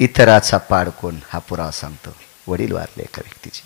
इतराचा पाड कोण हा पुरावा सांगतो. वडील वारले एका व्यक्तीचे.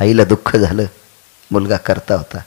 आईला दुःख झालं, मुलगा करता होता.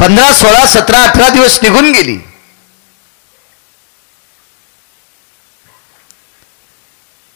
15, 16, 17, 18 दिवस निघून गेली.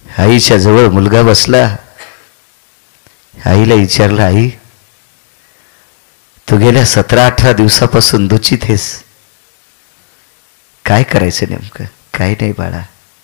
आईच्या जवळ मुलगा बसला. आईला विचारलं, आई तू गेल्या 17, 18 दिवसापासून दुचित आहेस, काय करायचं नेमकं? काही नाही बाळा,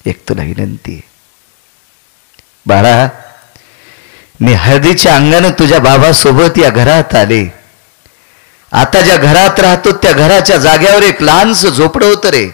एक तुला विनंती आहे. बाळा, मी हळदीच्या अंगानं तुझ्या बाबासोबत या घरात आले. आता ज्या घरात राहतो त्या घराच्या जाग्यावर एक लहानसं झोपडं होतं रे.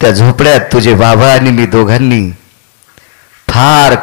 त्या झोपड्यात तुझे बाबा आणि मी दोघांनी फार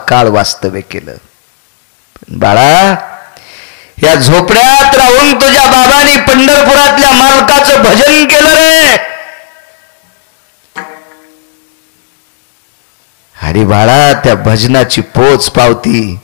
काळ वास्तव्य केलं. बाळा, या झोपड्यात राहून तुझ्या बाबांनी पंढरपुरातल्या मालकाचं भजन केलं रे. आणि बाळा, त्या भजनाची पोच पावती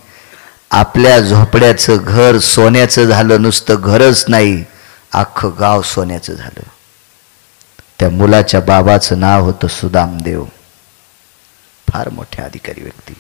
आपल्या झोपड्याचं घर सोन्याचं झालं. नुसतं घरच नाही, अख्खं गाव सोन्याचं झालं. त्या मुलाच्या बाबाचं नाव होतं सुदामदेव, फार मोठे अधिकारी व्यक्ती.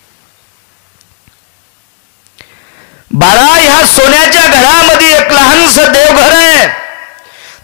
बाळा, ह्या सोन्याच्या घरामध्ये एक लहानसं देवघर आहे.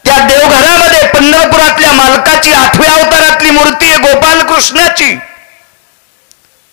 त्या देवघरामध्ये पंढरपुरातल्या मालकाची 8व्या अवतारातली मूर्ती आहे, गोपालकृष्णाची.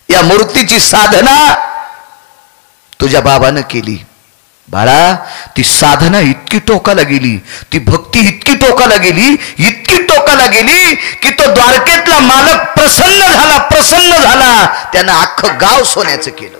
या मूर्तीची साधना तुझ्या बाबानं केली. बाळा, ती साधना इतकी टोकाला गेली, ती भक्ती इतकी टोकाला गेली, इतकी टोकाला गेली की तो द्वारकेतला मालक प्रसन्न झाला. त्यानं अख्खं गाव सोन्याचं केलं.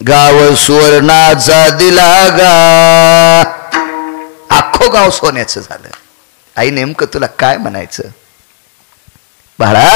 गाव सुवर्णाचा दिला गा, अख्खं गाव सोन्याचं झालं. आई, नेमकं तुला काय म्हणायचं? बाळा,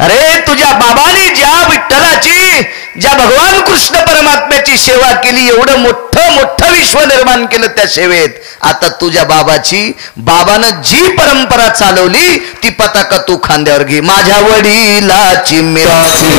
अरे तुझ्या बाबांनी ज्या विठ्ठलाची, ज्या भगवान कृष्ण परमात्म्याची सेवा केली, एवढं मोठं विश्व निर्माण केलं त्या सेवेत. आता तुझ्या बाबानं जी परंपरा चालवली ती पताका तू खांद्यावर घे. माझ्या वडिलाची मिरासी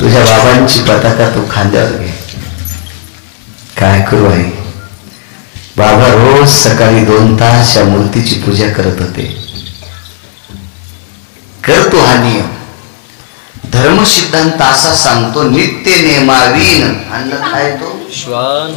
तुझ्या बाबांची पताका तू खांद्यावर घे. काय करू आई? बाबा रोज सकाळी 2 तास या मूर्तीची पूजा करत होते. करतो हा नियम. धर्म सिद्धांत असा सांगतो, नित्य नेमावीन अन्न खाय तो श्वान.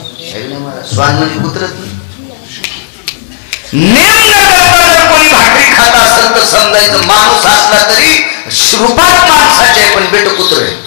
श्वान म्हणजे कुत्रच. नेम न करता जर कोणी भाकरी खात असेल तर समजायचं माणूस असला तरी रूपात माणसाचे, पण बेट कुत्र आहे.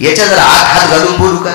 याच्या जर हात घालून बोलू का?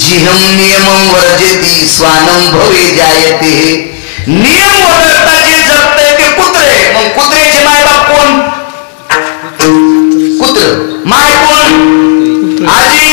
जिहम नियमम वर्जेती स्वानम भवे जायते. नियम वगळता जे जगतंय ते कुत्रे. मग कुत्र्याचे मायबाप कोण? कुत्र. माय कोण? आजी,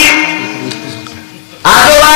आजोबा,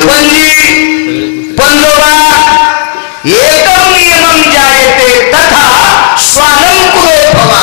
पणजी, पंजोबा. एकम नियमम जायते तथा स्वानम कुलो भवा.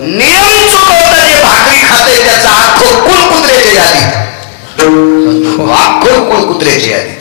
नियम चुकवता जे भाकरी खाते त्याचा अख्खो कुल कुत्र्याचे यादीत. अख्खो कुल कुत्र्याचे यादीत.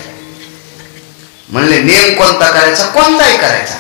म्हणले नेम कोणता करायचा? कोणताही करायचा.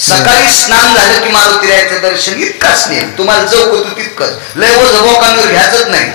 सकाळी स्नान झालं की मारुतीरायाचं दर्शन, इतकाच नेम. तुम्हाला चौकतू तितकंच. लय ओझ बोकांवर घ्यायचंच नाही.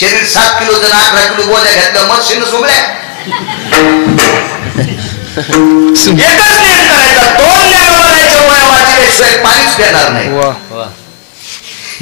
शरीर 7 किलो जण 18 किलो बोजा घेतलं मग शिन सोबल्या. एकच नेम करायचा. 2 ज्ञान बनायचं वया वाचल्याशिवाय पाणीच देणार नाही.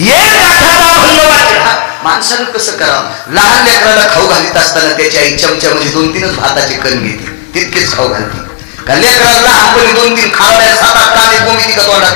एक आठाचा भंग वाचला माणसानं कसं करावं? लहान लेकराला खाऊ घालीत असताना त्याची आई चमच्यामध्ये 2-3 भाताचे कण घेते, तितकेच खाऊ घालते का? लेकराला लहानपणी 2-3 खावड्या 7-8 कांदे कोंबी का तोंडात?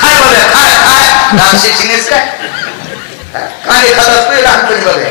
काय बघा, काय काय दाक्षे शिनेच काय कांदे खात असतोय लहानपणी बघा.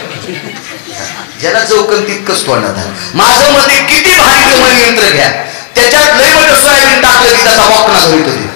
ज्याला चौकन तितकंच तोंडात. माझं मते किती भारी गमन यंत्र घ्या, त्याच्यात लय मोठं सोयाबीन टाकलं की त्याचा बॉकना धरित होते.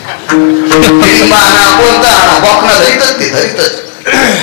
कोणता आणा बॉकना धरीतच ते धरीतच.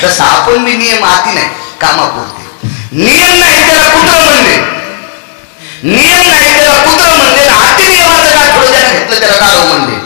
तसं आपण मी नियम आती नाही कामापुरते. नियम नाही त्याला कुत्र म्हणले, नियम नाही त्याला कुत्र म्हणले. हाती नियमाचं काय थोडं ज्याने घेतलं त्याला गाढव म्हणले.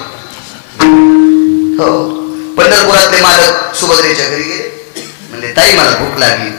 हो, पंढरपुरातले मालक सुभद्रेच्या घरी गेले, म्हणले ताई मला भूक लागली.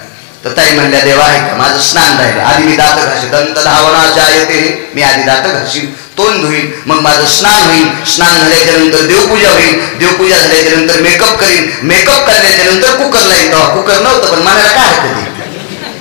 तर ताई म्हणल्या देवा आहे का, माझं स्नान राहिलं, आधी मी दात घाशी, दंत धावनाच्या येते मी आधी दात घासीन, तोंड धुईन, मग माझं स्नान होईल. स्नान झाल्याच्या नंतर देवपूजा होईल, देवपूजा झाल्याच्या नंतर मेकअप करीन, मेकअप करण्याच्या नंतर कुकरला येईल. तेव्हा कुकर नव्हतं पण मला काय हरकत आहे.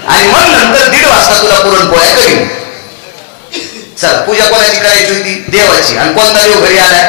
आणि मग नंतर 1:30 वाजता तुला पुरणपोळ्या करीन. चला, पूजा कोणाची करायची होती? देवाची. आणि कोणता देव घरी आलाय?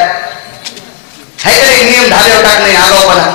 हाय का नाही? नियम ढाब्यावर टाकणे आगाऊपणा.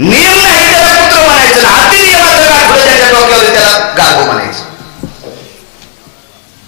नियम नाही त्याला पुत्र म्हणायचं, अति नियमाचं गाठोडं त्याच्या डोक्यावर त्याला गाढव म्हणायचं.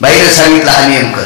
बाईने सांगितलं हा नियम कर,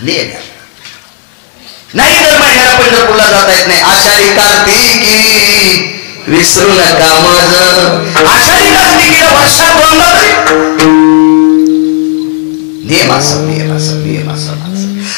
नियम नाही. तर महिन्याला पंढरपूरला जाता येत नाही. आषाढी कार्तिकी विसरू नका मज. आषाढी कार्तिकीला वर्षात 2दा तरी नियम असा, नियम असा, नियम असा.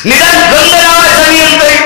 निदान गंध लावायचा नियम तरी.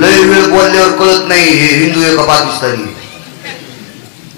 लय वेळ बोलल्यावर कळत नाही हे हिंदू आहे का पाकिस्तानी.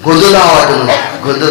गोंद लावा वाटत, गोंद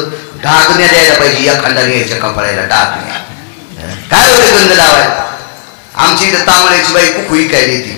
ढाकण्या द्यायला पाहिजे, या खांदा घ्यायच्या कपड्याला ढाकण्या. काय होते गंध लावायला? आमची इथं तांबड्याची बाई कुखुई काय देते,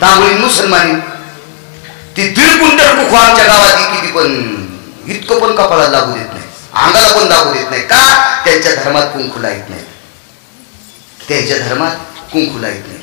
तांबडी मुसलमानी, ती 1.5 क्विंटल कुखू आमच्या गावात किती पण इतकं पण कपाळाला लागू देत नाही, अंगाला पण लागू देत नाही. का? त्यांच्या धर्मात कुंकू लाईत नाही, त्यांच्या धर्मात कुंकू लाईत नाही.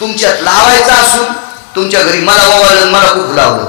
तुमच्यात लावायचं असून तुमच्या घरी मला ओवाळलं, मला कुकू लावलं,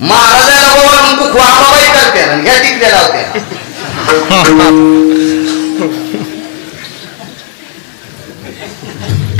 महाराजाला ओवाळून कुकू आबाबाई करते आणि ह्या टिकल्या लावत्या.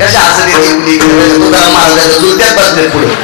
कशा असं ते तुकाराम महाराजाच्या जुलत्यात बसले पुढे.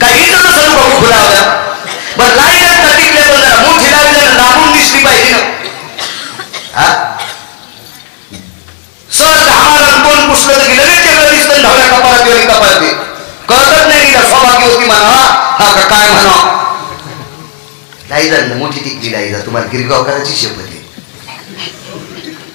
काही जण सर्व कुकू लावल्या, बरं लाईन का टिकल्या पण जरा मोठी लावली लांबून दिसली पाहिजे ना. कोण पुसलं तर गेलं ते दिसतं धावल्या कपाळात वेळी कपाळात कळतच नाही का सौभाग्य होती म्हणा. हा का काय म्हणा लाईजा मोठी टिकली लाईजा, तुम्हाला गिरगाव करायची शपथ आहे.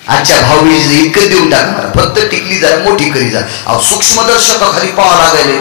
आजच्या भाऊबीज इतकं देऊन टाका मला, फक्त टिकली जरा मोठी करी जा. अहो सूक्ष्मदर्शकाखाली पाहा लागायले.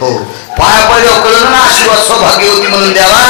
हो, पाया पडल्यावर कळलं ना आशीर्वाद सौभाग्य होती म्हणून द्यावा.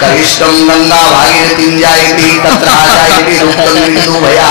करिष्टम गंगा भागीरथीं जायते तत्र जायते रुक्तम बिंदू भया.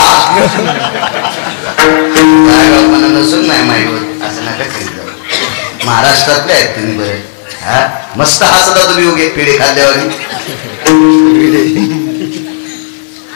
नसून नाही माहिती असं नका करीत जाऊ. महाराष्ट्रातले आहेत तुम्ही बरे. हा मस्त हसता तुम्ही उगे पिढे खाल्ल्यावर.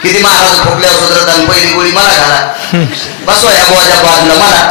किती महाराज खोकल्यावर सुधरत आणि पहिली गोळी मला घाला, बसवा या बोवाच्या बाजूला मला.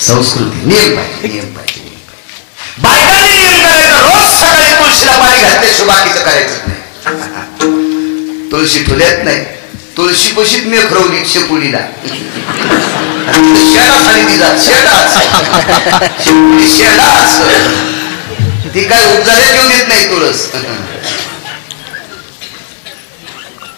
संस्कृती नियम पाहिजे, नियम पाहिजे. बायकांनी नियम करायचा, रोज सकाळी तुळशीला पाणी घातल्याशिवाय बाकीचं करायचं नाही. तुळशी ठुल्यात नाही, तुळशी पशीत मी खरवली शेपुलीला शेडाच आणि तिचा शेडाच शेपुली शेडाच ती काय उपजाऱ्या घेऊन येत नाही तुळस.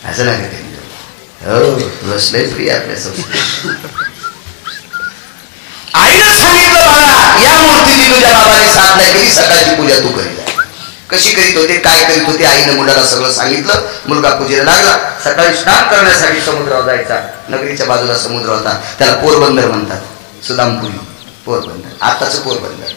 असं नाही का? हो, तुळस लय प्रिय आपल्या संस्कृती. आईनं सांगितलं मला या मूर्तीची तुझ्या बाबाने साधना केली, सकाळची पूजा तू करीत. कशी करीत होते, काय करीत होते, आईनं मुलाला सगळं सांगितलं. मुलगा पूजेला लागला. सकाळी स्नान करण्यासाठी समुद्रावर जायचा. नगरीच्या बाजूला समुद्र होता, त्याला पोरबंदर म्हणतात. सुदामपुरी पोरबंदर, आताच पोरबंदर.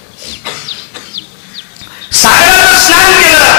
सागराचं स्नान केलं,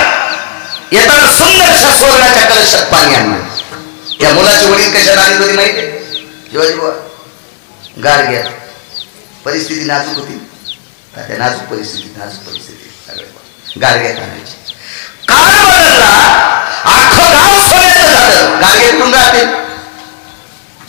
येताना सुंदरशा स्वर्गाच्या कलशात पाणी आणलं. या मुलाचे वडील कशा आले होते माहिती? शिवाजी बुवा गाडग्यात, परिस्थिती नाजूक होती. त्या नाजूक परिस्थिती गाडग्यात आणायची. काळ बदलला, अख्खं गाव सोन्याचं झालं. गाडगे कुठून राहते?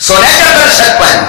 सोन्याच्या कलशात पाणी.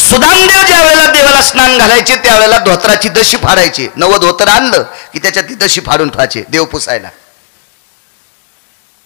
सुदामदेव ज्या वेळेला देवाला स्नान घालायचे त्यावेळेला धोत्राची दशी फाडायची. नवं धोतर आणलं की त्याच्यात ती दशी फाडून ठेवायचे देव पुसायला.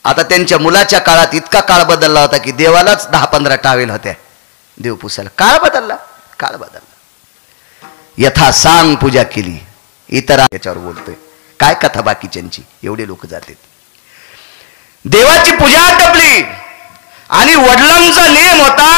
आता त्यांच्या मुलाच्या काळात इतका काळ बदलला होता की देवालाच 10-15 टावेल होत्या देव पुसायला. काळ बदलला, काळ बदलला. यथा सांग पूजा केली. इतर याच्यावर बोलतोय काय कथा बाकीच्यांची. एवढे लोक जातात. देवाची पूजा आटपली आणि वडिलांचा नियम होता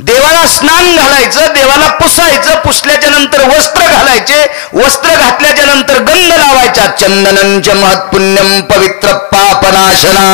देवाला स्नान घालायचं, देवाला पुसायचं, पुसल्याच्या नंतर वस्त्र घालायचे, वस्त्र घातल्याच्या नंतर गंध लावायचा. चंदनं च महत्पुण्यम पवित्र पापनाशना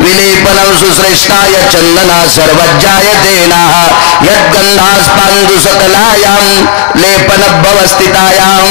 विलेपनं सुश्रेष्ठाय चंदना सर्वज्जायते नः यद्गंधास्पान्दु सकलायां लेपनभवस्थितायां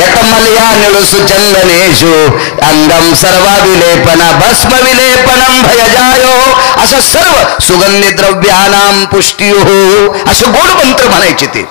यतमल्यानिळुसु चंदनेषु अंगम सर्वाविलेपन भस्म विलेपनं भयजायो. असं सर्व सुगंधी द्रव्यानां पुष्टियुः असे गोड मंत्र म्हणायचे ते.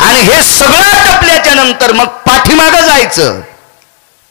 आणि हे सगळं टपल्याच्या नंतर मग पाठीमागं जायचं.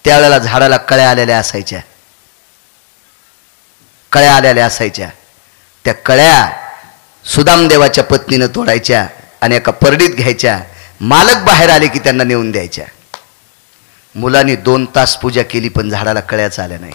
त्यावेळेला झाडाला कळ्या आलेल्या असायच्या, कळ्या आलेल्या असायच्या. त्या कळ्या सुदामदेवाच्या पत्नीनं तोडायच्या आणि एका परडीत घ्यायच्या. मालक बाहेर आले की त्यांना नेऊन द्यायच्या. मुलांनी 2 तास पूजा केली पण झाडाला कळ्याच आल्या नाही.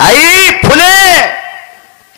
आई फुले,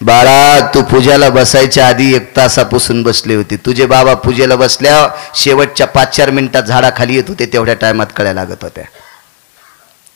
बाळा तू पूजेला बसायच्या आधी 1 तासापासून बसले होते. तुझे बाबा पूजेला बसल्या शेवटच्या 5-4 मिनिटात झाडाखाली येत होते, तेवढ्या टायमात कळ्या लागत होत्या.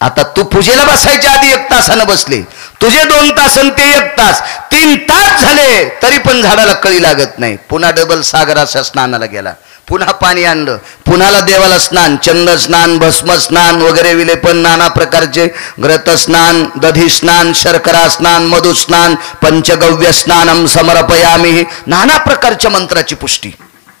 आता तू पूजेला बसायच्या आधी 1 तासानं बसले, तुझे 2 तास आणि ते 1 तास, 3 तास झाले तरी पण झाडाला कळी लागत नाही. पुन्हा डबल सागराच्या स्नानाला गेला, पुन्हा पाणी आणलं, पुन्हाला देवाला स्नान, चंद स्नान, भस्म स्नान वगैरे विलेपन, नाना प्रकारचे घृत स्नान, दधी स्नान, शर्करा स्नान, मधु स्नान, पंचगव्य स्नानम समर्पयामी, नाना प्रकारच्या मंत्राची पुष्टी.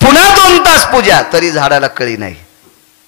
पुन्हा 2 तास पूजा तरी झाडाला कळी नाही.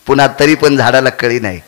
पुन्हा तरी पण झाडाला कळी नाही.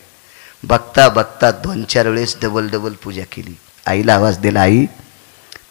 बघता बघता 2-4 वेळेस डबल पूजा केली. आईला आवाज दिला, आई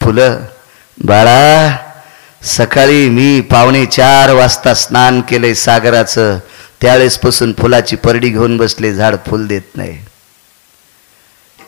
फुलं, बाळा सकाळी मी 3:45 वाजता स्नान केलंय सागराचं, त्यावेळेस पासून फुलाची परडी घेऊन बसले, झाड फुल देत नाही.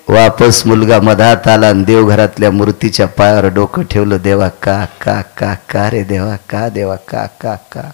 वापस मुलगा मधात आला आणि देवघरातल्या मूर्तीच्या पायावर डोकं ठेवलं. देवा का का का का रे देवा, का देवा का का का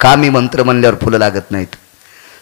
का मी मंत्र म्हणल्यावर फुलं लागत नाहीत.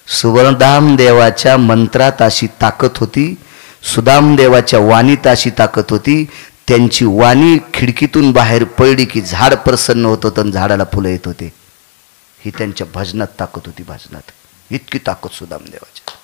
सुदाम देवाच्या मंत्रात अशी ताकद होती, सुदाम देवाच्या वाणीत अशी ताकद होती. त्यांची वाणी खिडकीतून बाहेर पडली की झाड प्रसन्न होत होतं, झाडाला फुलं येत होते. ही त्यांच्या भजनात ताकद होती. भजनात इतकी ताकद सुदाम देवाच्या.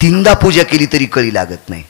3दा पूजा केली तरी कळी लागत नाही.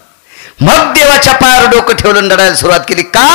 मग देवाच्या पायावर डोकं ठेवलं, रडायला सुरुवात केली. का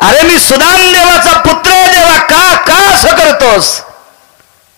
अरे मी सुदाम देवाचा पुत्र आहे देवा, का का असं करतोस.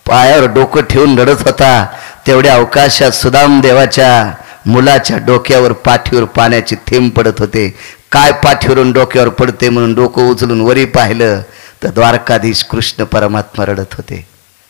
पायावर डोकं ठेवून रडत होता. तेवढ्या अवकाशात सुदाम देवाच्या मुलाच्या डोक्यावर पाठीवर पाण्याचे थेंब पडत होते. काय पाठीवरून डोक्यावर पडते म्हणून डोकं उचलून वरी पाहिलं तर द्वारकाधीश कृष्ण परमात्मा रडत होते.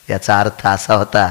याचा अर्थ असा होता,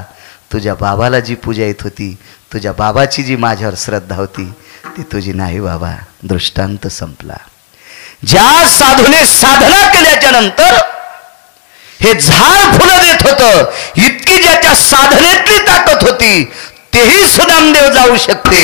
तुझ्या बाबाला जी पूजा येत होती, तुझ्या बाबाची जी माझ्यावर श्रद्धा होती ती तुझी नाही बाबा. दृष्टांत संपला. ज्या साधूने साधना केल्याच्या नंतर हे झाड फुलं देत होतं, इतकी ज्याच्या साधनेतली ताकद होती तेही सुदामदेव जाऊ शकते.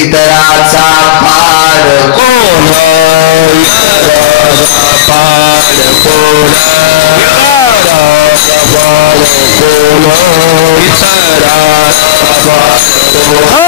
इतराचा पाड कोण, इतराचा पाड कोण, इतराचा पाड कोण, इतराचा पाड कोण.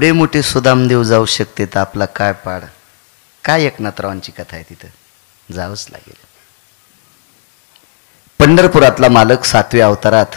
एवढे मोठे सुदामदेव जाऊ शकते तर आपला काय पाड. काय एकनाथरावांची कथा आहे, तिथं जावंच लागेल. पंढरपुरातला मालक 7व्या अवतारात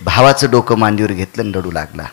भावाचं डोकं मांडीवर घेतलं आणि रडू लागला.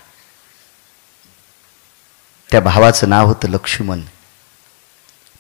त्या भावाचं नाव होतं लक्ष्मण.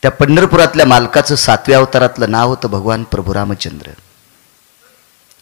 त्या पंढरपुरातल्या मालकाचं 7व्या अवतारातलं नाव होतं भगवान प्रभू रामचंद्र.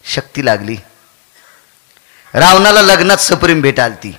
शक्ती लागली. रावणाला लग्नात सप्रेम भेट आलती.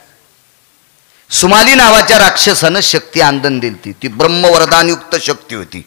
सुमाली नावाच्या राक्षसानं शक्ती आंदन दिलती. ती ब्रह्मवरदानयुक्त शक्ती होती.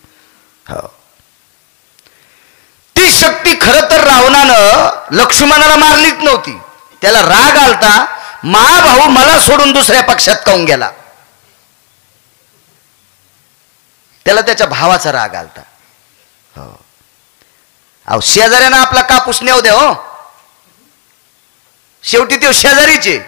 ती शक्ती खरं तर रावणानं लक्ष्मणाला मारलीच नव्हती. त्याला राग आलता, महाभाऊ मला सोडून दुसऱ्या पक्षात काऊन गेला. त्याला त्याच्या भावाचा राग आलता. अहो शेजाऱ्यानं आपला कापूस नेऊ द्या हो, शेवटी ते शेजारीचे.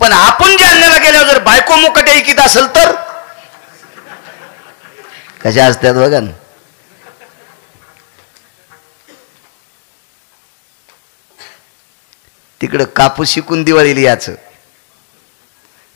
पण आपण जालन्याला गेल्यावर जर बायको मुकट ऐकीत असेल तर कशा असतात बघा ना. तिकडं कापूस शिकून दिवाळीला याचं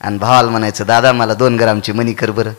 आणि भावाला म्हणायचं दादा मला 2 ग्रामची मणी कर बरं.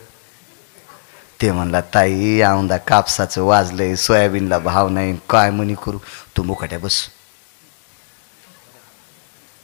ते म्हणला ताई औंदा कापसाचं वाजलंय, सोयाबीनला भाव नाही, काय मणी करू. तू मुकाट्या बस,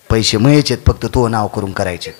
पैसे मयचेत, फक्त तो नाव करून करायचे.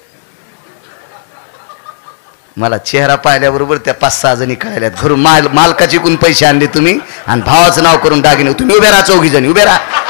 मला चेहरा पाहिल्याबरोबर त्या 5-6 जणी कळाल्यात. घरून मालकाची कोण पैसे आणले तुम्ही आणि भावाचं नाव करून दागिने. तुम्ही उभे राहा, 4 जणी उभे राहा.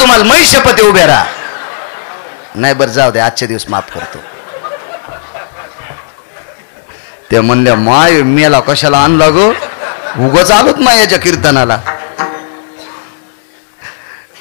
तुम्हाला मै शपथ उभे राहा. नाही बरं जाऊ दे, आजच्या दिवस माफ करतो. ते म्हणल्या माय मेला कशाला आणला गो, उगाच आलोत मायाच्या कीर्तनाला.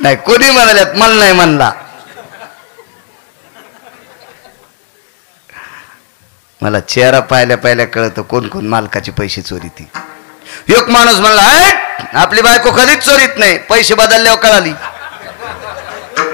नाही कोणी म्हणाल्यात, मला नाही म्हणला. मला चेहरा पाहिल्या पाहिल्या कळतं कोण कोण मालकाचे पैसे चोरी. ती एक माणूस म्हणला आपली बायको कधीच चोरीत नाही, पैसे बदलल्यावर कळाली.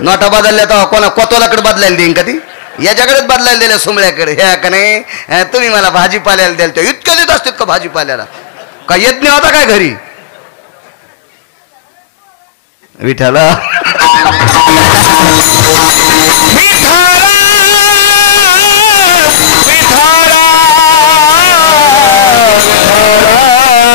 नोटा बदलल्या तर कोणा कोतवालाकडे बदलायला देईन का ती, याच्याकडेच बदलायला दिल्या सुमळ्याकडे. ह्या का नाही तुम्ही मला भाजीपाल्याला द्याल, इतक्या देत असतात का भाजीपाल्याला, का यज्ञ होता काय घरी. विठाला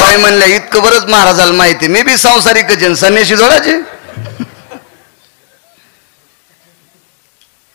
काय म्हणलं इतकं बरंच महाराजाला माहिती, मी बी संसारिक जन संन्याशी जोडायचे.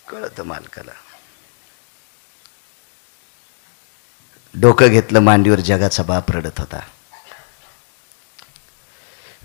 कळत मालकाला. डोकं घेतलं मांडीवर, जगाचा बाप रडत होता.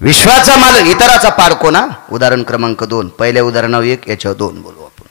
विश्वाचा मालक इतराचा पाडको ना. उदाहरण क्रमांक 2. पहिल्या उदाहरणावर 1, याच्यावर 2 बोलू आपण.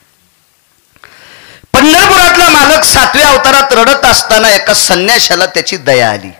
पंढरपुरातला मालक 7व्या अवतारात रडत असताना एका संन्याशाला त्याची दया आली.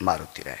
मारुतीराय.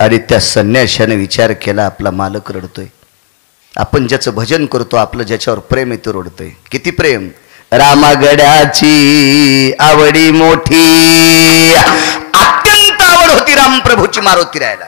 आणि त्या संन्याशाने विचार केला आपला मालक रडतोय, आपण ज्याचं भजन करतो, आपलं ज्याच्यावर प्रेम आहे तो रडतोय. किती प्रेम. रामागडाची आवडी मोठी, अत्यंत आवड होती रामप्रभूची मारुतीरायला.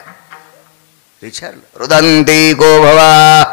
विचारलं रुदंती गोभवा,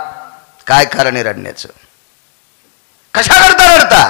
काय कारण आहे रडण्याचं, कशा करता रडता.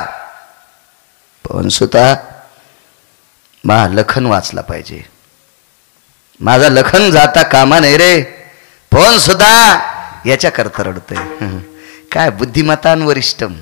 पण सुता मा लखन वाचला पाहिजे, माझा लखन जाता कामा नाही रे. पण सुद्धा याच्या करता रडतोय. काय बुद्धिमतान वरिष्ठम,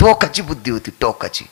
टोकाची बुद्धी होती, टोकाची.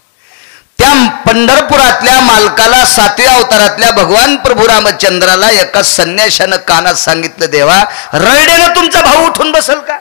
त्या पंढरपुरातल्या मालकाला 7व्या अवतारातल्या भगवान प्रभू रामचंद्राला एका संन्याशानं कानात सांगितलं, देवा रडण्यानं तुमचा भाऊ उठून बसल का.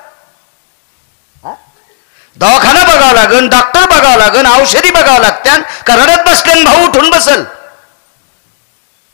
दवाखाना बघावं लागन, डॉक्टर बघावं लागन, औषधी बघावं लागत्या, का रडत बसल्यान भाऊ उठून बसल.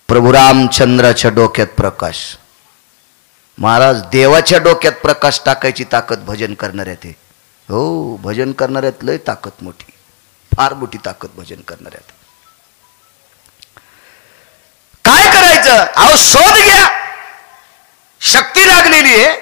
प्रभू रामचंद्राच्या डोक्यात प्रकाश. महाराज देवाच्या डोक्यात प्रकाश टाकायची ताकद भजन करणाऱ्यात आहे. हो भजन करणाऱ्यात लय ताकद मोठी, फार मोठी ताकद भजन करणाऱ्यात. काय करायचं, अहो शोध घ्या. शक्ती लागलेली आहे.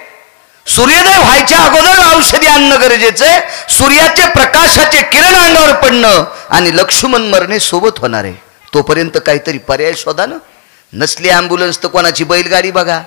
सूर्योदय व्हायच्या अगोदर औषधी आणणं गरजेचं आहे. सूर्याचे प्रकाशाचे किरण अंगावर पडणं आणि लक्ष्मण मरणे सोबत होणार आहे. तोपर्यंत काहीतरी पर्याय शोधा ना. नसली ॲम्ब्युलन्स तर कोणाची बैलगाडी बघा.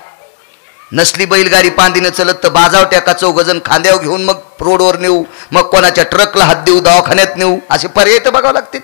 नसली बैलगाडी पांदीनं चलत तर बाजावट्या का 4 जण खांद्यावर घेऊन मग रोडवर नेऊ, मग कोणाच्या ट्रकला हात देऊ, दवाखान्यात नेऊ, असे पर्याय तर बघावं लागतील.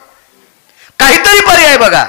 काहीतरी पर्याय बघा.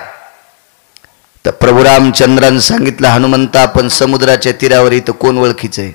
तर प्रभू रामचंद्रानं सांगितलं, हनुमंता आपण समुद्राच्या तीरावर इथं कोण ओळखीचं आहे.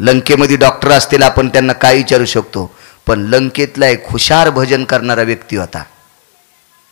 लंकेमध्ये डॉक्टर असतील, आपण त्यांना काय विचारू शकतो, पण लंकेतला एक हुशार भजन करणारा व्यक्ती होता.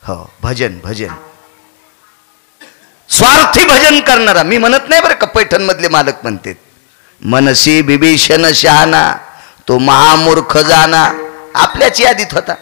हो, भजन भजन स्वार्थी भजन करणारा. मी म्हणत नाही बरं का, पैठण मधले मालक म्हणतात, मनसी बिभीषण शहाणा तो महामूर्ख जाना, आपल्याच यादीत होता.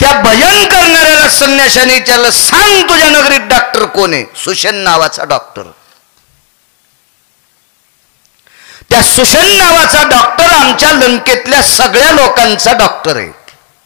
त्या भजन करणाऱ्याला संन्याशाने विचारलं, सांग तुझ्या नगरीत डॉक्टर कोण आहे? सुशन नावाचा डॉक्टर. त्या सुशन नावाचा डॉक्टर आमच्या लंकेतल्या सगळ्या लोकांचा डॉक्टर आहे.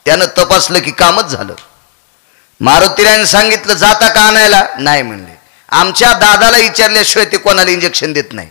त्यानं तपासलं की कामच झालं. मारुतीरायने सांगितलं, जाता का आणायला? नाही म्हणले. आमच्या दादाला विचारल्याशिवाय ते कोणाला इंजेक्शन देत नाही.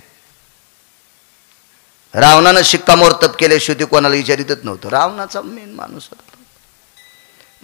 रावणानं शिक्कामोर्तब केल्याशिवाय ते कोणाला विचारितच नव्हतं. रावणाचा मेन माणूस होता.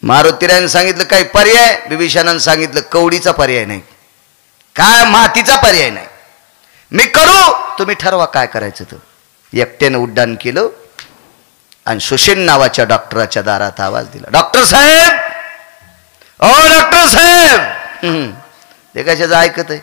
मारुतीरायने सांगितलं काही पर्याय? बिभीषणानं सांगितलं कवडीचा पर्याय नाही, काय मातीचा पर्याय नाही. मी करू, तुम्ही ठरवा काय करायचं. तर एकट्यानं उड्डाण केलं आणि सुशेन नावाच्या डॉक्टराच्या दारात आवाज दिला, डॉक्टर साहेब, ओ डॉक्टर साहेब. ते कशाचं ऐकत आहे,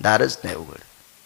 दारच नाही उघड.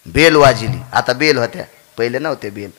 बेल वाजली. आता बेल होत्या, पहिले नव्हते बेल.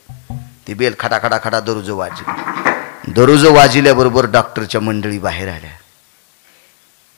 ती बेल खडा खडा खडा दरुज वाजली. दरुज वाजल्याबरोबर डॉक्टरच्या मंडळी बाहेर आल्या.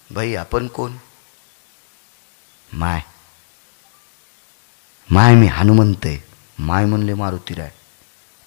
भाई आपण कोण? माय माय मी हनुमंत आहे. माय म्हणले मारुतीराय.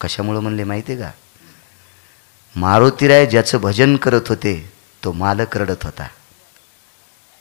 कशामुळं म्हणले माहिती आहे का? मारुतीराय ज्याचं भजन करत होते तो मालक रडत होता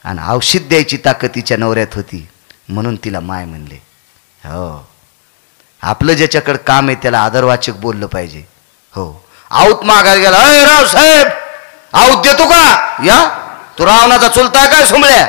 आणि औषध द्यायची ताकद तिच्या नवऱ्यात होती, म्हणून तिला माय म्हणले. हो, आपलं ज्याच्याकडे काम आहे त्याला आदरवाचक बोललं पाहिजे. हो, आऊत मागायला गेला, अय राव साहेब आऊत देतो का? या तू रावणाचा चुलता काय सोमळ्या?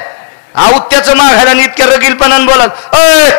आऊत त्याचं मागायला आणि इतक्या रगीलपणानं बोलाल, अय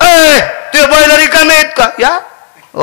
अय ते बैल रिकामे आहेत का? या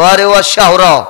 अरे वा शाहूराव.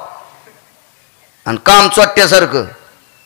आणि काम चोट्ट्यासारखं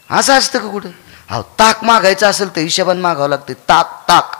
असं असतं का कुठं? हा, ताक मागायचं असेल तर हिशोबान मागावं लागतं. ताक ताक.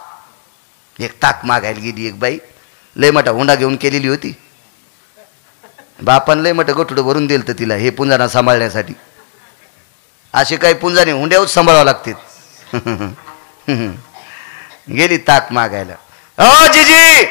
एक ताक मागायला गेली एक बाई, लय मोठा हुंडा घेऊन केलेली होती. बापान लय मोठं गठुडं भरून दिलं तर तिला, हे पुंजाना सांभाळण्यासाठी. असे काही पुंजाने हुंड्यावर सांभाळावं लागते. गेली ताक मागायला. अ जिजी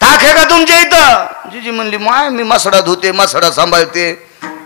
ताक आहे का तुमच्या इथं? जिजी म्हणली, माय मी मसडा धुते, मसडा सांभाळते,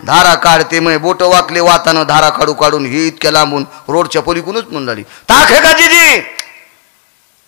धारा काढते. मग बोट वाकले वातानं धारा काढू काढून ही इतक्या लांबून रोडच्या पलीकडूनच म्हणून ताक आहे का जिजी?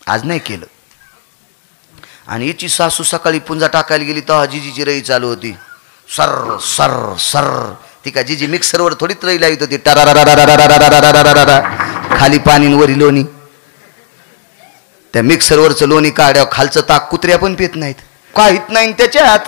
आज नाही केलं. आणि हिची सासू सकाळी पुंजा टाकायला गेली तेव्हा जिजीची रई चालू होती. Sir sir sir. ती का जिजी मिक्सरवर थोडीच रई लावित होती. खाली पाणी वरी लोणी. त्या मिक्सरवरचं लोणी काढ्यावर खालचं ताक कुत्र्या पण पेत नाहीत. काहीत नाही त्याच्यात,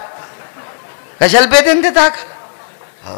कशाला पेते ते ताक? हो,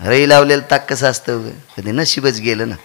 रई लावलेलं ताक कसं असतं, कधी नशीबच गेलं ना.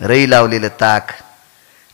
रई लावलेलं ताक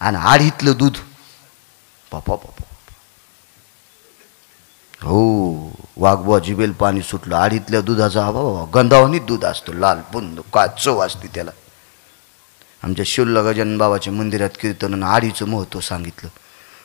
आणि आढीतलं दूध. पापा पापा. हो, वाघबा जिबेल पाणी सुटलं. आढीतल्या दुधाचा बाबा गंधावानीच दूध असतो, लाल बुंद, काय चव असते त्याला. आमच्या शिवला गजानन बाबाच्या मंदिरात कीर्तनानं आढीचं महत्त्व सांगितलं.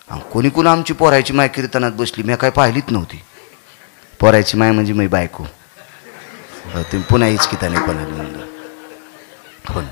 आणि कोणी कोणी आमची पोरायची माय कीर्तनात बसली, मी काय पाहिलीच नव्हती. पोरायची माय म्हणजे मी बायको. तुम्ही पुन्हा हिचकिताने पण हो ना.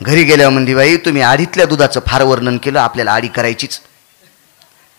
घरी गेल्यावर म्हणली, बाई तुम्ही आढीतल्या दुधाचं फार वर्णन केलं, आपल्याला आडी करायचीच.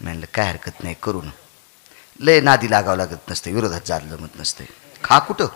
म्हणलं काय हरकत नाही, करू ना. लय नादी लागावं लागत नसते, विरोधात जायला जमत नसते. खा कुठं?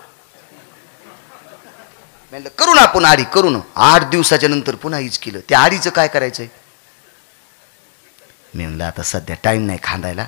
म्हणलं करू ना आपण आडी, करू ना. 8 दिवसाच्या नंतर पुन्हा हीच केलं. त्या आडीचं काय करायचंय? मी म्हणलं आता सध्या टाईम नाही खांदायला,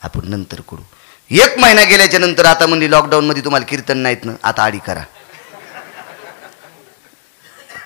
आपण नंतर करू. 1 महिना गेल्याच्या नंतर आता म्हणली, लॉकडाऊन मध्ये तुम्हाला कीर्तन नाहीत ना, आता आडी करा.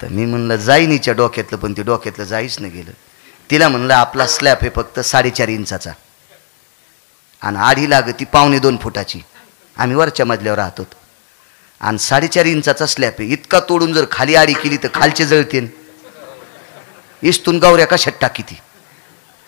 तर मी म्हणलं जाईन हिच्या डोक्यातलं, पण ते डोक्यातलं जाईच नाही गेलं. तिला म्हणलं आपला स्लॅब आहे फक्त 4.5 इंचाचा आणि आडी लागती 1.25 फुटाची. आम्ही वरच्या मजल्यावर राहतो आणि 4.5 इंचाचा स्लॅब आहे. इतका तोडून जर खाली आडी केली तर खालचे जळतेन. इस्तून गावऱ्या कशात टाकी ती.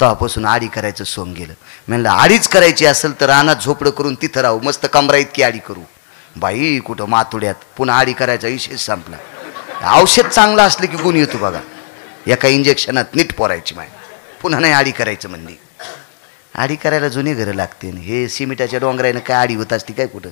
तेव्हापासून आडी करायचं सोंग गेलं. म्हणलं आडीच करायची असेल तर रानात झोपडं करून तिथं राहू, मस्त कमरा इतकी आडी करू. बाई कुठं मातुड्यात पुन्हा आडी करायचा विषय संपला. औषध चांगलं असलं की गुण येतो बघा. एका इंजेक्शनात नीट पोरायची माय, पुन्हा नाही आडी करायचं म्हणली. आडी करायला जुनी घरं लागते. हे सिमिटाच्या डोंगरानं काय आडी होत असते काय कुठं,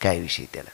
काय विषय त्याला.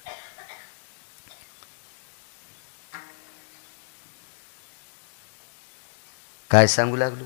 काय सांगू लागलो?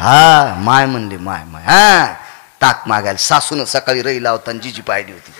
हा माय म्हणले माय माय हा ताक मागायला. सासून सकाळी रही लावताना जिजी पाहिली होती.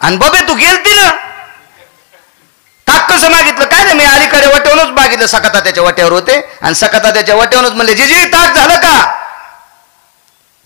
आणि बबे तू गेलती ना ताक कसं मागितलं काय नाही, मी अलीकडे वट्यावरूनच मागितलं. सकाता त्याच्या वट्यावर होते आणि सकाता त्याच्या वट्यावरूनच म्हणले जिजी ताक झालं का.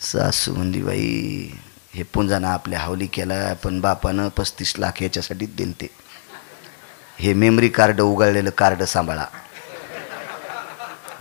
सासू म्हणली बाई हे पुंजानं आपल्या हावली केला पण बापानं 35 लाख याच्यासाठीच दिलते. हे मेमरी कार्ड उघडलेलं कार्ड सांभाळा.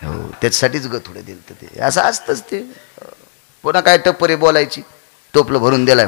हो त्याच्यासाठीच ग थोडे दिलं ते. असं असतंच ते. पुन्हा काय टप्परे बोलायची. टोपलं भरून दिलाय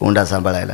हुंडा सांभाळायला.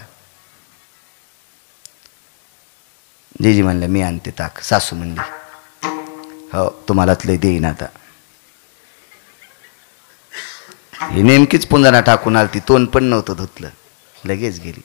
जीजी म्हणलं मी आणते ताक. सासू म्हणली हो तुम्हालाच लय देईन आता. ही नेमकीच पुंजाना टाकून आलती. तोंड पण नव्हतं धुतलं. लगेच गेली.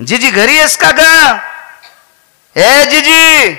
जीजी घरी आहेस का ग. ए जीजी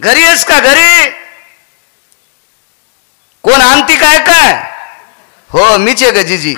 घरी आहेस का. घरी कोण आणती काय काय. हो मीच आहे ग जीजी.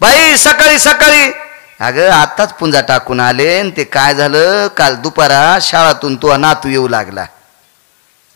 बाई सकाळी सकाळी अगं आताच पुंजा टाकून आले. ते काय झालं काल दुपारा शाळातून तो नातू येऊ लागला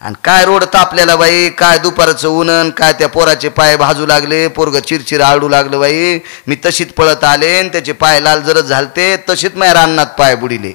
आणि काय रोड तापलेला बाई. काय दुपारचं ऊन काय त्या पोराचे पाय भाजू लागले. पोरग चिरचिर आळू लागलं बाई. मी तशीच पळत आले आणि त्याचे पाय लाल जरच झालते. तशीच माझ्या रानात पाय बुडिले.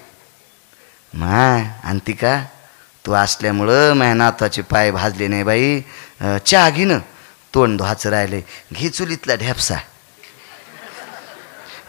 माय आणती का तू असल्यामुळं माझ्या नाताचे पाय भाजले नाही बाई. चहा घे ना तोंड धुवाचं राहिले. घे चुलीतला ढेपसा.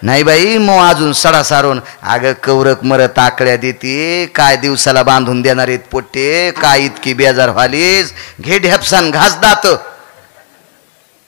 नाही बाई मग अजून सडा सारून. अगं कवरक मरत आकड्या देते. काय दिवसाला बांधून देणार आहेत पोट्टे. काय इतकी बेजार व्हालीस. घे ढेपसान घास दात.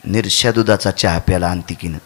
निरशा दुधाचा चहा प्याला अंतिकीनं.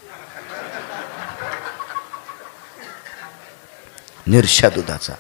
निरशा दुधाचा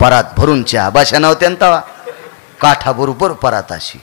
परात भरून चहा. बाशा नव्हत्या ना तवा. काठा बरोबर परात अशी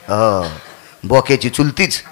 बोक्याची चुलतीच.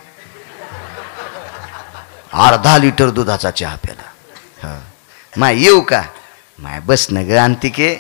अर्धा लिटर दुधाचा चहा प्याला. माय येऊ का. माय बस न ग अंतिके.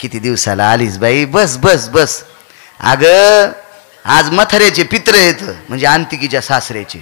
किती दिवसाला आलीस बाई. बस बस बस. अग आज मथाऱ्याचे पित्र येत म्हणजे अंतिकीच्या सासऱ्याचे.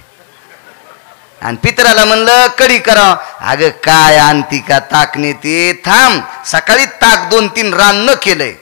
आणि पित्राला म्हणलं कडी कराव. अगं काय अंतिका ताक नेते. थांब सकाळी ताक 2-3 रान न केलंय.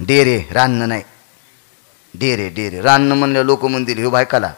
डेरे रान्न नाही डेरे डेरे. रान्न म्हणलं लोक म्हणतील हे बायकाला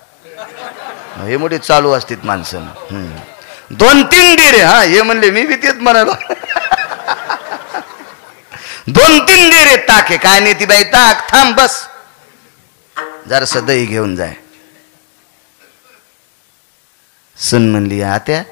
हे मोठे चालू असतात माणसं. 2-3 डेरे. हा हे म्हणले मी बी तेच म्हणालो. 2-3 डेरे ताक आहे. काय नेती बाई ताक. थांब बस जरास दही घेऊन जाय. सून म्हणली आत्या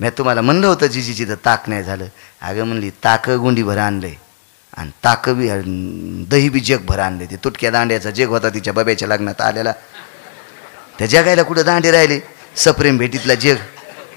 मी तुम्हाला म्हणलं होतं जिजीची तर ताक नाही झालं. अगं म्हणली ताक गुंडीभर आणलंय आणि ताक बी दही बी जग भर आणले. ते तुटक्या दांड्याचा जग होता तिच्या बाब्याच्या लग्नात आलेला. त्या जगायला कुठं दांडे राहिले. सप्रेम भेटीतला जग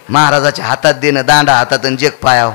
महाराजाच्या हातात देणं. दांडा हातात आणि जग पायाव.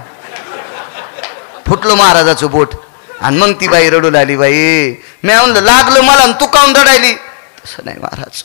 फुटलो महाराजाचं बोट. आणि मग ती बाई रडू लागली. बाई मी म्हणलं लागलं मला तू काऊन रडायली. तसं नाही महाराज.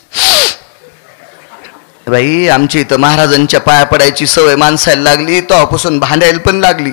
बाई आमची इथं महाराजांच्या पाया पडायची सवय माणसाला लागली. तेव्हापासून भांडायला पण लागली.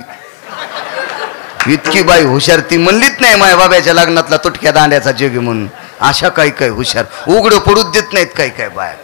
इतकी बाई हुशार. ती म्हणलीच नाही माझ्या बाब्याच्या लग्नातला तुटक्या दांड्याचा जग म्हणून. अशा काही काही हुशार उघडं पडूच देत नाहीत काही काय बाया.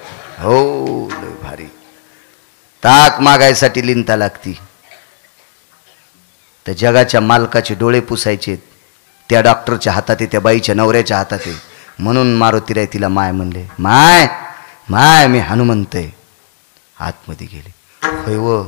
हो लय भारी. ताक मागायसाठी लिंता लागती. त्या जगाच्या मालकाचे डोळे पुसायचे त्या डॉक्टरच्या हातात आहे. त्या बाईच्या नवऱ्याच्या हातात आहे. म्हणून मारुतीराय तिला माय म्हणले. माय माय मी हनुमंत आहे. आतमध्ये गेले. होय व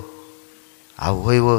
अहो होय व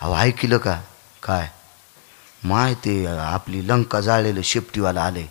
अहो ऐकलं का. काय माय ते आपली लंका जाळलेलं शेपटीवाला आले.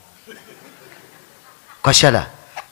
कशाला.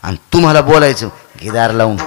आणि तुम्हाला बोलायचं. घे दार लावून.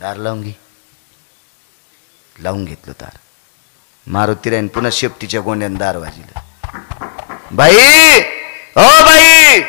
दार लावून घे. लावून घेतलं दार. मारुतीरायन पुन्हा शेपटीच्या गोंड्यानं दार वाजलं. बाई ओ बाई.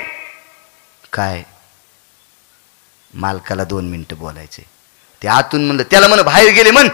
काय मालकाला 2 मिनिटं बोलायचे. ते आतून म्हणलं त्याला म्हण बाहेर गेले म्हण.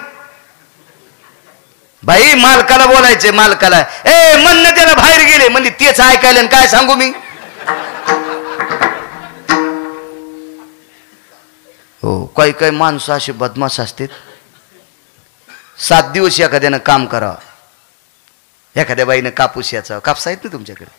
बाई मालकाला बोलायचे. मालकाला ए म्हणणं त्याला बाहेर गेले. म्हणजे तेच ऐकायला काय सांगू मी. हो काही काही माणसं असे बदमाश असतात. 7 दिवस एखाद्यानं काम करावं. एखाद्या बाईनं कापूस याचा. कापूस आहेत ना तुमच्याकडे.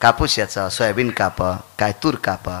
कापूस याचा सोयाबीन कापा काय तूर कापा.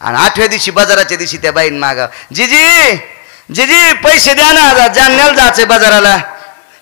आणि 8व्या दिवशी बाजाराच्या दिवशी त्या बाईन मागा. जिजी जिजी पैसे द्या ना. जालन्याला जायचंय बाजाराला.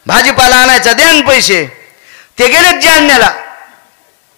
भाजीपाला आणायचा द्या ना पैसे. ते गेलेत जालन्याला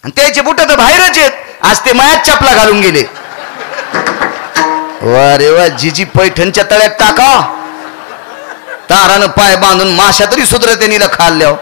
आणि त्याचे बुट तर बाहेरच आहेत. आज ते मायात चपला घालून गेले. रे वा, जिजी पैठणच्या तळ्यात टाका, तारानं पाय बांधून माशा तरी सुधरते नीला खाल्ल्यावर.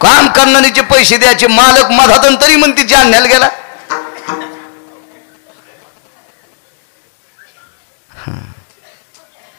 काम करणारीचे पैसे द्यायचे, मालक मधातून तरी म्हणते जालन्याला गेला.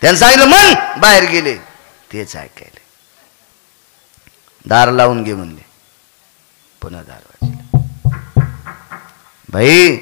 त्यांनी सांगितलं मन बाहेर गेले, तेच ऐकायले. दार लावून घे म्हणले, पुन्हा दार वाजले. बाई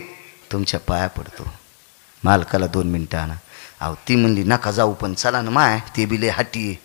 तुमच्या पाया पडतो, मालकाला 2 मिनिटं आणा. अहो ती म्हणली नका जाऊ, पण चला ना माय, ते बिले हाटी.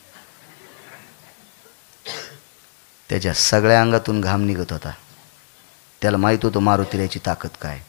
त्याच्या सगळ्या अंगातून घाम निघत होता. त्याला माहित होतं मारुतीरायाची ताकद काय.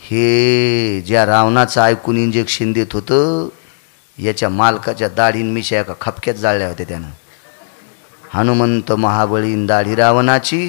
हे ज्या रावणाचं ऐकून इंजेक्शन देत होतं, याच्या मालकाच्या दाढीन मिशा एका खपक्यात जाळल्या होत्या त्यानं. हनुमंत महाबळीन दाढी रावणाची,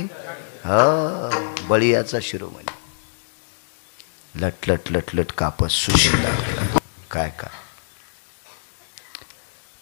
बळीयाचा शिरोमणी. लटलट लटलट कापस सुशील लागला. काय का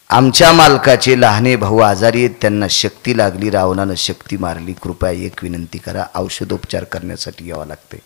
आमच्या मालकाचे लहाने भाऊ आजारी आहेत, त्यांना शक्ती लागली, रावणानं शक्ती मारली, कृपया एक विनंती करा, औषधोपचार करण्यासाठी यावं लागते.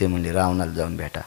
ते म्हणले रावणाला जाऊन भेटा.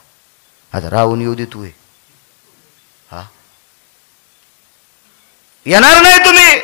आता रावण येऊ दे तू. हा येणार नाही तुम्ही?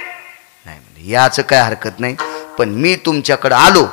नाही म्हणजे याचं काय हरकत नाही, पण मी तुमच्याकडे आलो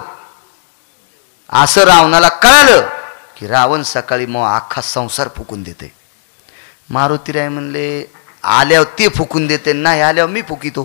असं रावणाला कळालं की रावण सकाळी मग अख्खा संसार फुकून देते. मारुतीराय म्हणले आल्यावर ते फुकून देते, नाही आल्यावर मी फुकितो.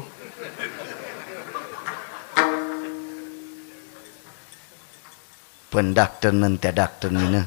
पण त्या डॉक्टरनीनं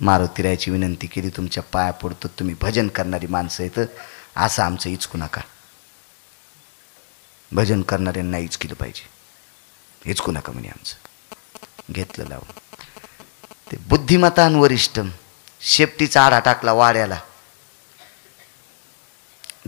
मारुतीरायची विनंती केली, तुमच्या पाया पडतो, तुम्ही भजन करणारी माणसं आहेत, असं आमचं इचकू नका. भजन करणाऱ्यांना इचकिलं पाहिजे, इचकू नका म्हणे आमचं. घेतलं लावून. ते बुद्धिमतान वरिष्ठम शेपटीचा आडा टाकला वाड्याला,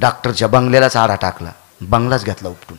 डॉक्टरच्या बंगल्यालाच आडा टाकला, बंगलाच घेतला उपटून.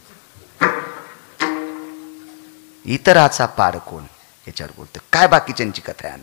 इतराचा पाड कोण याच्यावर बोलतो. काय बाकीच्यांची कथा आहे.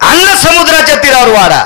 आणलं समुद्राच्या तीरावर वाडा.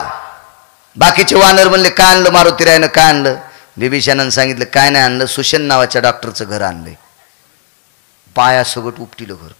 बाकीचे वानर म्हणले काय आणलं मारुतीरायनं, काय आणलं. बिभीषणानं सांगितलं काय नाही आणलं, सुशन नावाच्या डॉक्टरचं घर आणलंय. पायासोबत उपटीलं घर.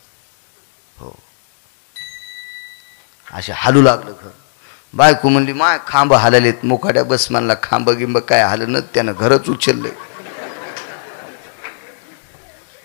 हो असे हालू लागलं घर. बायको म्हणली माय खांब हाललेत, मोकाड्या बस म्हणला, खांब गिंब काय हालत, त्यानं घरच उचललंय.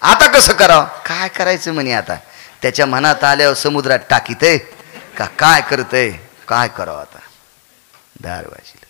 आता कसं करावं, काय करायचं म्हणे. आता त्याच्या मनात आल्यावर समुद्रात टाकीतय का काय करतय, काय करावं आता. दार वाजलं.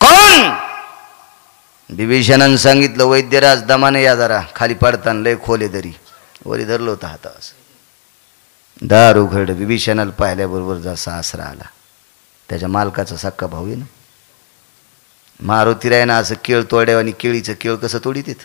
कोण? बिभीषणानं सांगितलं वैद्यराज दमाने या जरा, खाली पडताना लय खोले दरी, वरी धरलं होतं हातावर. दार उघड. बिभीषणाला पाहिल्याबरोबर जसा आसरा आला. त्याच्या मालकाचा सक्का भाऊ आहे ना. मारुतीरायनं असं केळ तोड्यावर, आणि केळीचं केळ कसं तोडीत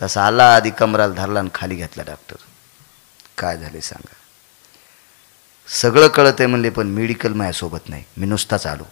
तसं आला, आधी कमराला धरला आणि खाली घेतला. डॉक्टर काय झाले सांगा. सगळं कळत आहे म्हणले, पण मेडिकल माझ्यासोबत नाही, मी नुसताच आलो.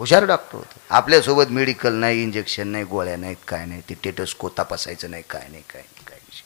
हुशार डॉक्टर होतो. आपल्यासोबत मेडिकल नाही, इंजेक्शन नाही, गोळ्या नाहीत, काय नाही, ते टेटस्को तपासायचं नाही, काय नाही, काय नाही, काय विषय.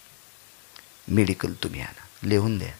मेडिकल तुम्ही आणा, लिहून द्या.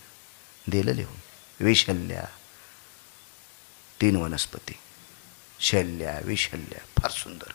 दिलं लिहून. विशल्या 3 वनस्पती, शल्ल्या विशल्या, फार सुंदर.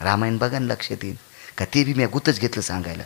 रामायण बघा ना, लक्षात येईल का. ते बी मी गुतच घेतलं सांगायला.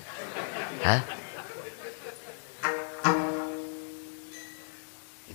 हा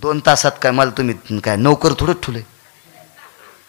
2 तासात काय मला तुम्ही काय नोकर थोडं ठुले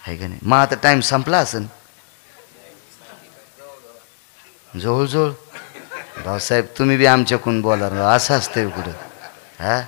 आहे का नाही. मग आता टाइम संपला असेल जवळजवळ. भाऊसाहेब तुम्ही बी आमच्याकडून बोला, असं असतंय कुठं. हा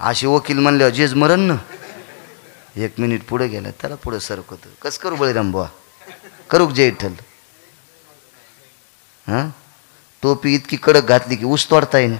अशी वकील म्हणल्यावर जेच मरण ना. 1 मिनिट पुढे गेला त्याला पुढे सरकवतं. कसं करू बळीराम बुवा, करू जय विठ्ठल. हां टोपी इतकी कडक घातली की ऊस तोडता येईल.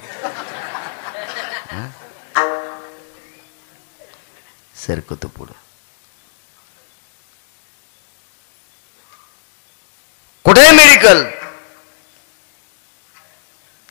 सरकवतं पुढं. कुठे मेडिकल?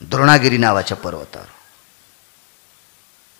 द्रोणागिरी नावाच्या पर्वतावर.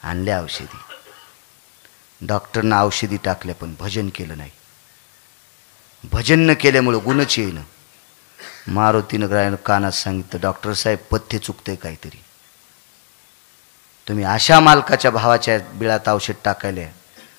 आणल्या औषधी. डॉक्टरनं औषधी टाकल्या, पण भजन केलं नाही. भजन न केल्यामुळं गुणच येईन. मारुतीनं कानात सांगितलं, डॉक्टर साहेब पथ्य चुकतंय काहीतरी. तुम्ही अशा मालकाच्या भावाच्या बिळात औषध टाकायला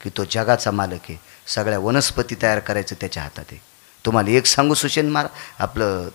की तो जगाचा मालक आहे. सगळ्या वनस्पती तयार करायचं त्याच्या हातात आहे. तुम्हाला एक सांगू सुशेन आपलं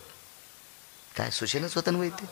काय सुशेनच होतं ना ते?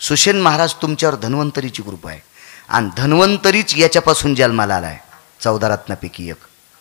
सुशेन महाराज तुमच्यावर धन्वंतरीची कृपा आहे, आणि धन्वंतरीच याच्यापासून जन्माला आलाय, 14 रत्नापैकी एक.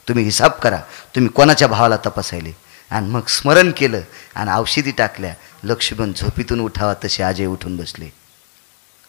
तुम्ही हिसाब करा, तुम्ही कोणाच्या भावाला तपासायले आणि मग स्मरण केलं आणि औषधी टाकल्या. लक्ष्मण झोपीतून उठावा तसे अजय उठून बसले.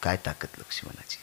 काय ताकद लक्ष्मणाची.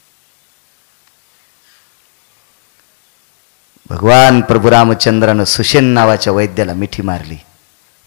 भगवान प्रभू रामचंद्रानं सुशेन नावाच्या वैद्याला मिठी मारली.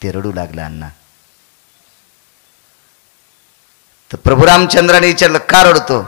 ते रडू लागला अण्णा. तर प्रभू रामचंद्राने विचारलं, का रडतो?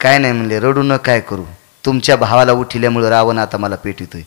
काय नाही म्हणले, रडू न काय करू, तुमच्या भावाला उठिल्यामुळे रावण आता मला पेटितोय.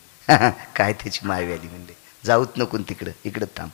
काय त्याची माय व्याली म्हणले, जाऊच नको तिकडं, इकडं थांब.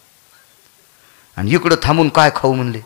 आणि इकडं थांबून काय खाऊ म्हणले,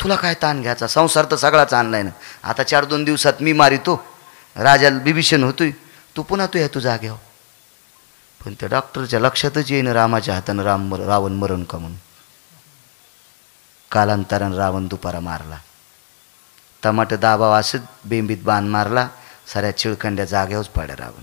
तुला काय ताण घ्यायचा, संसार तर सगळाच आणलाय ना. आता 4-2 दिवसात मी मारितो, राजाला बिभीषण होतोय, तू पुन्हा तू ह्या तू जाग्यावर. पण त्या डॉक्टरच्या लक्षातच येईन रामाच्या हातानं रावण मरण का म्हणून. कालांतरानं रावण दुपारा मारला. टमाट दाबाव असंच बेंबीत बाण मारला, साऱ्या चिळखंड्या जाग्यावरच पाड्या रावण.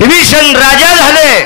विभीषण राजा झाले.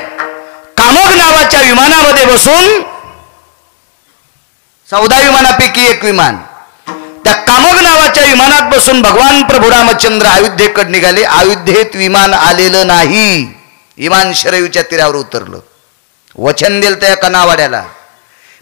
कामोग नावाच्या विमानामध्ये बसून, 14 विमानापैकी एक विमान, त्या कामोग नावाच्या विमानात बसून भगवान प्रभू रामचंद्र अयोध्येकडे निघाले. अयोध्येत विमान आलेलं नाही, विमान शरयूच्या तीरावर उतरलं. वचन दिलं त्या एका नावाड्याला,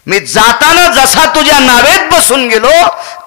मी जाताना जसा तुझ्या नावेत बसून गेलो,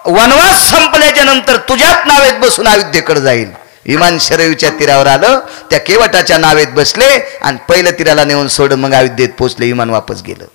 वनवास संपल्याच्या नंतर तुझ्याच नावेत बसून अयोध्येकडे जाईल. विमान शरयूच्या तीरावर आलं, त्या केवटाच्या नावेत बसले आणि पहिल्या तीराला नेऊन सोडून मग अयोध्येत पोचले. विमान वापस गेलं.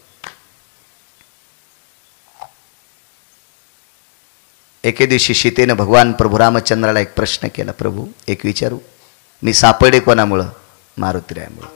एके दिवशी सीतेनं भगवान प्रभू रामचंद्राला एक प्रश्न केला, प्रभू एक विचारू, मी सापडे कोणामुळं? मारुतीरायामुळं.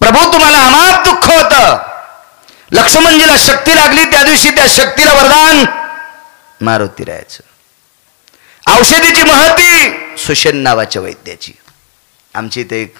प्रभू तुम्हाला अमाप दुःख होतं, लक्ष्मणजीला शक्ती लागली, त्या दिवशी त्या शक्तीला वरदान मारुतीरायाचं. औषधीची महती सुशेन नावाच्या वैद्याची. आमची इथे एक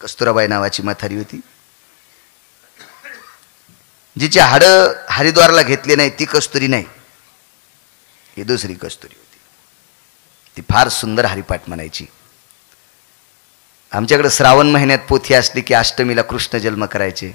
कस्तुराबाई नावाची म्हातारी होती, जिचे हाडं हरिद्वारला घेतले नाही, ती कस्तुरी नाही, ही दुसरी कस्तुरी होती. ती फार सुंदर हरिपाठ म्हणायची. आमच्याकडे श्रावण महिन्यात पोथी असली की अष्टमीला कृष्ण जन्म करायचे,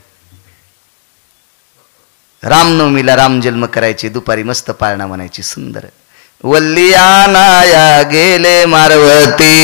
रामनवमीला राम जन्म करायचे, दुपारी मस्त पाळणा म्हणायची सुंदर. वल्लियानाया गेले मारवती,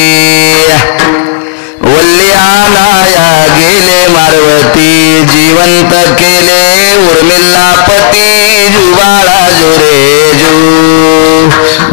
वल्लियानाया गेले मारवती, जिवंत केले उर्मिल्लापती, जुवाळा जुरेजू,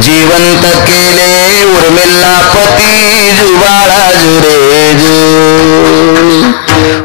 जिवंत केले उर्मिल्लापती, जुवाळा जुरेजू.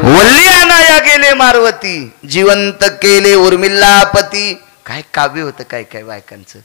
वल्लियानाया गेले मारवती, जिवंत केले उर्मिल्लापती. काय काव्य होतं काय काय बायकांचं.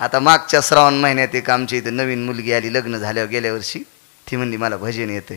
आता मागच्या श्रावण महिन्यात एक आमच्या इथे नवीन मुलगी आली, लग्न झाल्यावर गेल्या वर्षी. ती म्हणली मला भजन येते.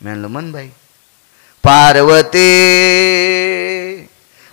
मी म्हणलं मन बाई. पार्वती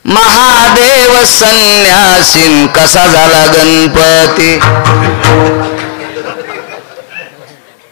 महादेव संन्यासीन कसा झाला गणपती.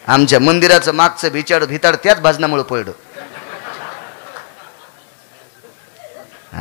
आमच्या मंदिराचं मागचं भिताड त्याच भजनामुळे पडलं.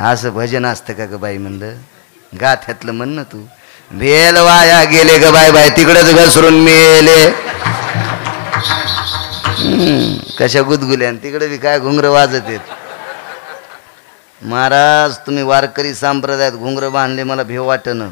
असं भजन असतं का ग बाई म्हणलं, गाथ्यातलं म्हण ना तू. भेल वाया गेले ग बाय बाय, तिकडेच घसरून मेले. कशा गुदगुल्या, तिकडे बी काय घुंगर वाजत आहेत. महाराज तुम्ही वारकरी संप्रदायात घुंगर बांधले, मला भेव वाटणं.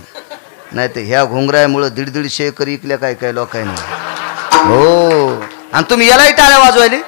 नाही तर ह्या घुंगरामुळं 150-150 एकर इकल्या काय काय लोकांनी. हो, आणि तुम्ही यालाही टाळ्या वाजवायले.